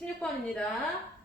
16번입니다.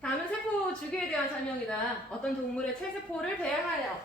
다음은 세포 주기에 대한 설명이다. 어떤 동물의 체세포를 배양하여,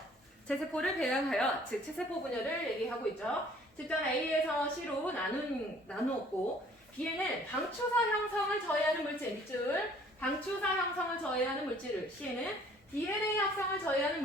즉 체세포 분열을 얘기하고 있죠. 집단 A에서 C로 나누었고, B에는 방추사 형성을 저해하는 물질, 밑줄, 방추사 형성을 저해하는 물질을, C에는 DNA 합성을 저해하는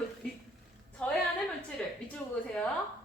물질을, 밑줄 그으세요.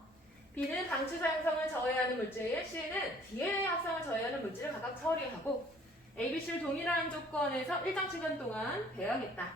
B는 방추사 형성을 저해하는 물질, C에는 DNA 합성을 저해하는 물질을 각각 처리하고, A, B, C를 동일한 조건에서 일정 시간 동안 배양했다.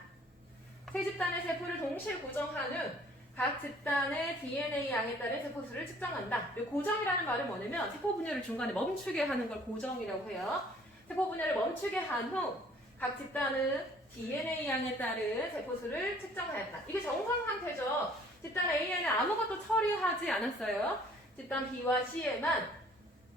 세 집단의 세포를 동시에 고정한 후 각 집단의 DNA 양에 따른 세포수를 측정한다. 이 고정이라는 말은 뭐냐면 세포 분열을 중간에 멈추게 하는 걸 고정이라고 해요. 세포 분열을 멈추게 한 후 각 집단의 DNA 양에 따른 세포수를 측정하였다. 이게 정상 상태죠. 집단 A에는 아무것도 처리하지 않았어요. 집단 B와 C에만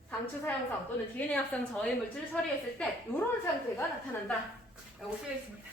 방추사 형성 또는 DNA 합성 저해 물질을 처리했을 때 이런 상태가 나타난다. 라고 쓰여 있습니다.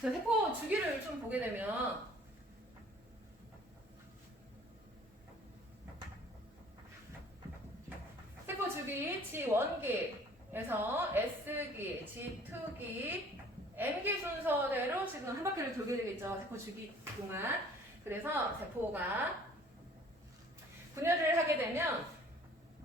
자, 세포 주기를 좀 보게 되면 세포 주기 G1기에서 S기, G2기, M기 순서대로 지금 한 바퀴를 돌게 되겠죠. 세포 주기 동안. 그래서 세포가 분열을 하게 되면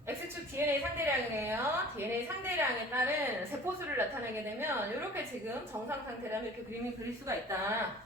X축 DNA 상대량이에요. DNA 상대량에 따른 세포수를 나타내게 되면 이렇게 지금 정상 상태라면 이렇게 그림이 그릴 수가 있다.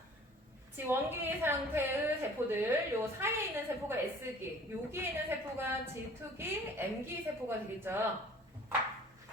G1기 상태의 세포들, 요 사이에 있는 세포가 S기, 여기에 있는 세포가 G2기, M기 세포가 되겠죠.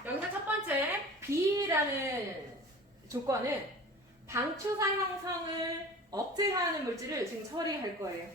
여기서 첫 번째 B라는 조건은 방추사 형성을 억제하는 물질을 지금 처리할 거예요.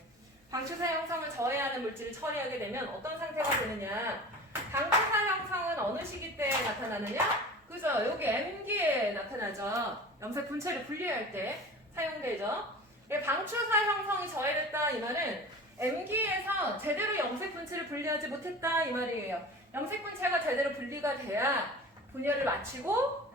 방추사 형성을 저해하는 물질을 처리하게 되면 어떤 상태가 되느냐? 방추사 형성은 어느 시기 때 나타나느냐? 그죠? 여기 M기에 나타나죠. 염색 분체를 분리할 때 사용되죠. 방추사 형성이 저해됐다 이 말은 M기에서 제대로 염색 분체를 분리하지 못했다 이 말이에요. 염색 분체가 제대로 분리가 돼야 분열을 마치고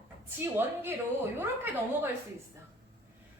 G1기로 이렇게 넘어갈 수 있어.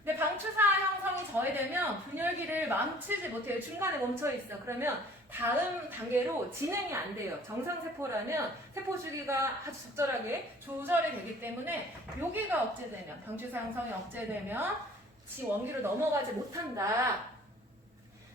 근데 방추사 형성이 저해되면 분열기를 멈추지 못해요. 중간에 멈춰 있어. 그러면 다음 단계로 진행이 안 돼요. 정상세포라면 세포 주기가 아주 적절하게 조절이 되기 때문에 여기가 억제되면, 방추사 형성이 억제되면 G1기로 넘어가지 못한다.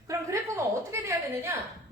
그럼 그래프가 어떻게 돼야 되느냐?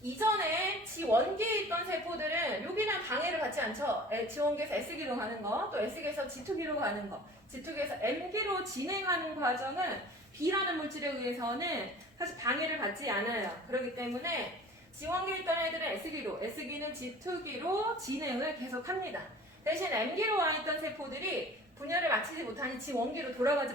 이전에 G1기에 있던 세포들은 여기는 방해를 받지 않죠. G1기에서 S기로 가는 거, 또 S기에서 G2기로 가는 거, G2기에서 M기로 진행하는 과정은 B라는 물질에 의해서는 사실 방해를 받지 않아요. 그렇기 때문에 G1기에 있던 애들은 S기로, S기는 G2기로 진행을 계속합니다. 대신 M기로 와 있던 세포들이 분열을 마치지 못하니 G1기로 돌아가지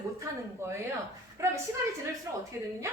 못하는 거예요. 그러면 시간이 지날수록 어떻게 되느냐?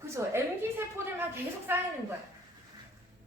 그죠? M기 세포들만 계속 쌓이는 거야.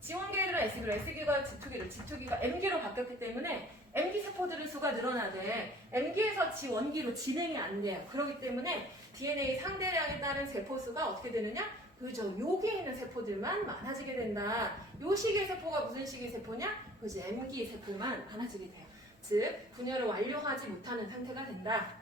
G1기들은 S기로, S기가 G2기로, G2기가 M기로 바뀌었기 때문에 M기 세포들의 수가 늘어나되 M기에서 G1기로 진행이 안 돼요. 그렇기 때문에 DNA 상대량에 따른 세포수가 어떻게 되느냐? 그죠? 여기 있는 세포들만 많아지게 된다. 요 시기의 세포가 무슨 시기의 세포냐? 그죠? M기 세포만 많아지게 돼요. 즉, 분열을 완료하지 못하는 상태가 된다.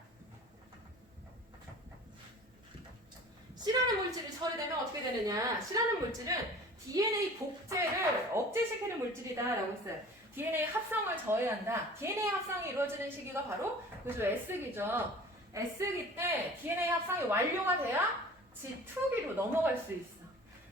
C라는 물질이 처리되면 어떻게 되느냐? C라는 물질은 DNA 복제를 억제시키는 물질이다라고 했어요. DNA 합성을 저해한다. DNA 합성이 이루어지는 시기가 바로 그죠? S기죠. S기 때 DNA 합성이 완료가 돼야 G2기로 넘어갈 수 있어.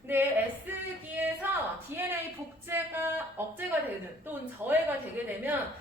근데 S기에서 DNA 복제가 억제가 되든 또는 저해가 되게 되면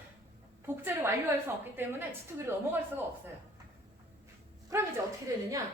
복제를 완료할 수 없기 때문에 G2기로 넘어갈 수가 없어요. 그럼 이제 어떻게 되느냐?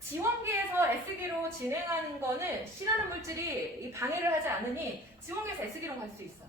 G1기에서 S기로 진행하는 거는 C라는 물질이 이 방해를 하지 않으니 G1기에서 S기로 갈 수 있어.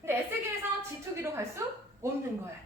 근데 S기에서 G2기로 갈 수 없는 거야.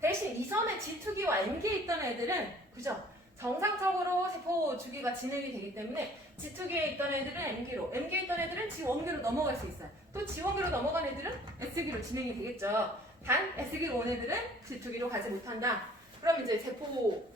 대신 이전에 G2기와 M기에 있던 애들은 그죠? 정상적으로 세포 주기가 진행이 되기 때문에 G2기에 있던 애들은 M기로, M기에 있던 애들은 G1기로 넘어갈 수 있어요. 또 G1기로 넘어간 애들은 S기로 진행이 되겠죠. 단 S기로 온 애들은 G2기로 가지 못한다. 그럼 이제 세포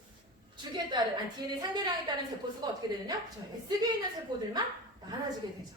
주기에 따른, DNA 상대량에 따른 세포수가 어떻게 되느냐? 그쵸. S기에 있는 세포들만 많아지게 되죠.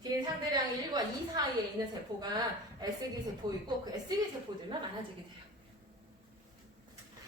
DNA 상대량이 1과 2 사이에 있는 세포가 S기 세포이고 그 S기 세포들만 많아지게 돼요.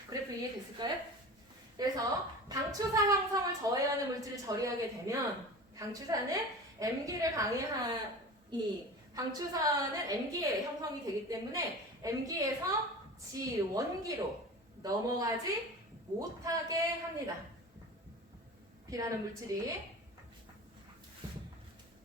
그래프 이해됐을까요? 그래서 방추사 형성을 저해하는 물질을 처리하게 되면 방추사는 M기를 방추사는 M기에 형성이 되기 때문에 M기에서 G1기로 넘어가지 못하게 합니다. B라는 물질이.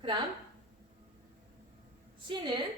그 다음 C는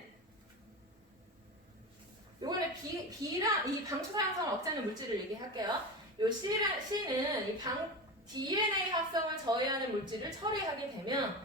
요거는 B랑 이 방추사 형성을 억제하는 물질을 얘기할게요. 요 C는 이 DNA 합성을 저해하는 물질을 처리하게 되면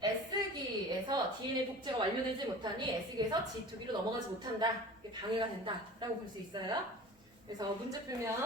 S기에서 DNA 복제가 완료되지 못하니 S기에서 G2기로 넘어가지 못한다. 이게 방해가 된다라고 볼 수 있어요. 그래서 문제 풀면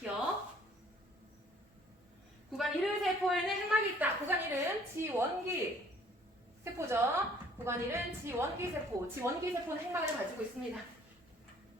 기억. 구간 1의 세포에는 핵막이 있다. 구간 1은 G1기 세포죠. 구간 1은 G1기 세포. G1기 세포는 핵막을 가지고 있습니다.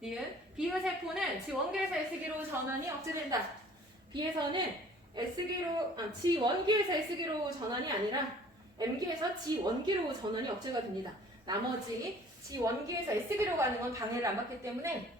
B의 세포는 G1기에서 S기로 전환이 억제된다. B에서는 G1기에서 S기로 전환이 아니라 M기에서 G1기로 전환이 억제가 됩니다. 나머지 G1기에서 S기로 가는 건 방해를 안 받기 때문에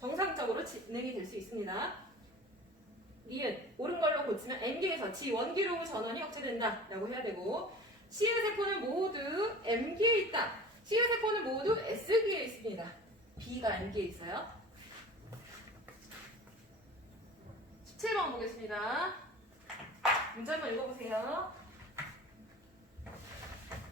정상적으로 진행이 될 수 있습니다. 니은 옳은 걸로 고치면 M기에서 G1기로 전환이 억제된다 라고 해야 되고 C의 세포는 모두 M기에 있다. C의 세포는 모두 S기에 있습니다. B가 M기에 있어요. 17번 보겠습니다. 문제 한번 읽어보세요.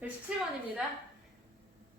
네, 17번입니다.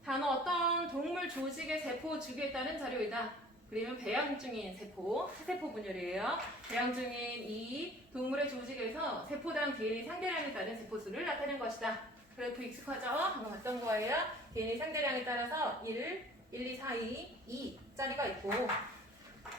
단어 어떤 동물 조직의 세포 주기에 따른 자료이다. 그러면 배양 중인 세포, 세세포 분열이에요. 배양 중인 이 동물의 조직에서 세포당 DNA 상대량에 따른 세포수를 나타낸 것이다. 그래프 익숙하죠? 방금 봤던 거예요. DNA 상대량에 따라서 1, 2, 4, 2 자리가 있고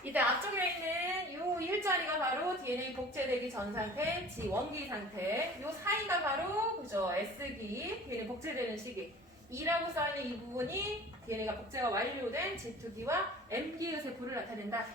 이때 앞쪽에 있는 이 1자리가 바로 DNA 복제되기 전 상태, G1기 상태. 이 사이가 바로 그죠 S기, DNA 복제되는 시기. 2라고 써있는 이 부분이 DNA가 복제가 완료된 G2기와 M기의 세포를 나타낸다.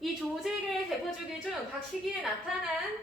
이 조직의 세포 주기 중 각 시기에 나타난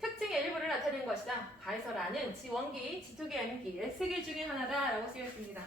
특징의 일부를 나타낸 것이다. 가에서라는 G1기, G2기, M기, S기 중에 하나다라고 쓰여있습니다.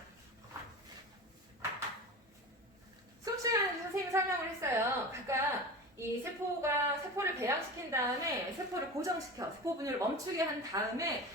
수업 시간에 선생님이 설명을 했어요. 각각 이 세포를 배양시킨 다음에 세포를 고정시켜 세포 분열을 멈추게 한 다음에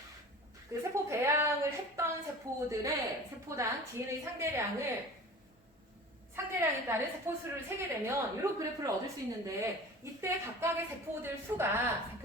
그 세포 배양을 했던 세포들의 세포당 DNA 상대량에 따른 세포수를 세게 되면 이런 그래프를 얻을 수 있는데 이때 각각의 세포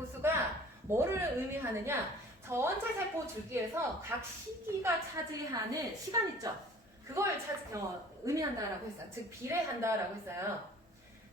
수가 뭐를 의미하느냐? 전체 세포 주기에서 각 시기가 차지하는 시간 있죠? 그걸 의미한다라고 했어요. 즉 비례한다라고 했어요.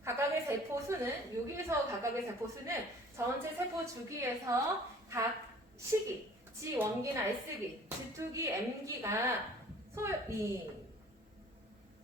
각각의 세포 수는 여기에서 각각의 세포 수는 전체 세포 주기에서 각 시기 G1기나 S기, G2기, M기가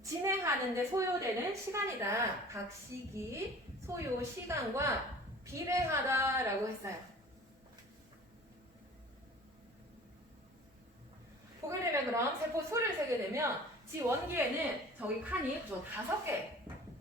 진행하는데 소요되는 시간이다. 각 시기 소요 시간과 비례하다라고 했어요. 보게 되면 그럼 세포 수를 세게 되면 G1기에는 저기 칸이 5개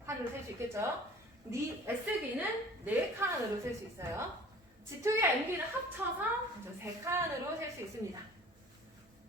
칸으로 셀 수 있겠죠. S기는 4칸으로 셀 수 있어요. G2기, M기는 합쳐서 3칸으로 셀 수 있습니다.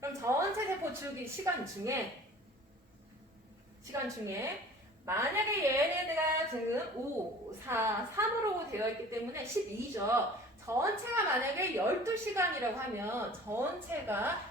그럼 전체 세포 주기 시간 중에 만약에 얘네가 지금 5, 4, 3으로 되어 있기 때문에 12죠. 전체가 만약에 12시간이라고 하면 전체가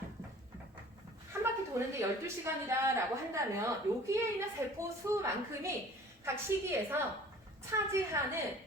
한 바퀴 도는데 12시간이다라고 한다면 여기에 있는 세포 수만큼이 각 시기에서 차지하는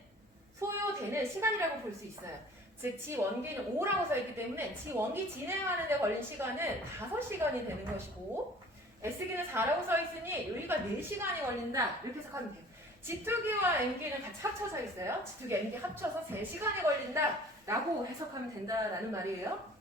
소요되는 시간이라고 볼 수 있어요. 즉 지원기는 5라고 써있기 때문에 지원기 진행하는 데 걸린 시간은 5시간이 되는 것이고 S기는 4라고 써있으니 여기가 4시간이 걸린다 이렇게 해석하면 돼요. G2기와 M기는 같이 합쳐져 있어요. G2기, M기 합쳐서 3시간이 걸린다 라고 해석하면 된다라는 말이에요.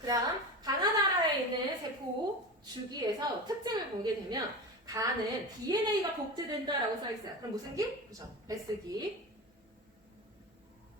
그 다음 가나다라에 있는 세포 주기에서 특징을 보게 되면 가는 DNA가 복제된다라고 써있어요. 그럼 무슨 기? 그죠. S기.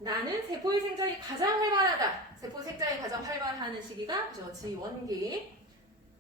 나는 세포의 생장이 가장 활발하다. 세포 생장이 가장 활발하는 시기가 그죠. G1기.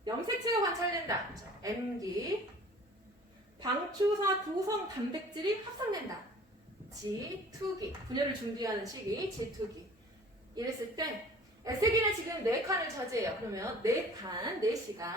염색체가 관찰된다. 그죠. M기. 방추사 구성 단백질이 합성된다. G2기. 분열을 준비하는 시기 G2기. 이랬을 때 S기는 지금 4칸을 차지해요. 그러면 4칸, 4시간.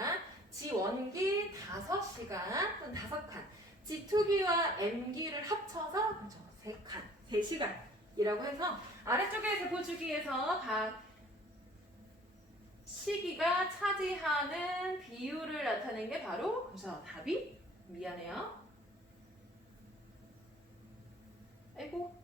G1기 5시간 또는 5칸. G2기와 M기를 합쳐서 그죠. 3칸, 3시간이라고 해서 아래쪽의 세포 주기에서 각 시기가 차지하는 비율을 나타낸 게 바로 그죠. 답이 미안해요. 아이고.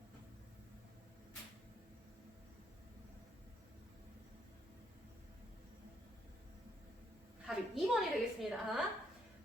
답이 2번이 되겠습니다.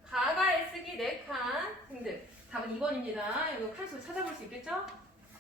가가 S기 4칸 등등. 답은 2번입니다. 이거 칸수 찾아볼 수 있겠죠?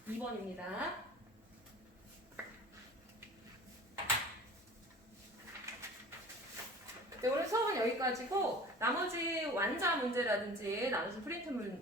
2번입니다. 네, 오늘 수업은 여기까지고 나머지 완자 문제라든지 나머지 프린트물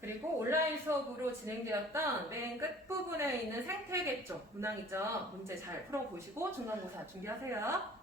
그리고 온라인 수업으로 진행되었던 맨 끝부분에 있는 생태계 쪽 문항이죠. 문제 잘 풀어보시고 중간고사 준비하세요.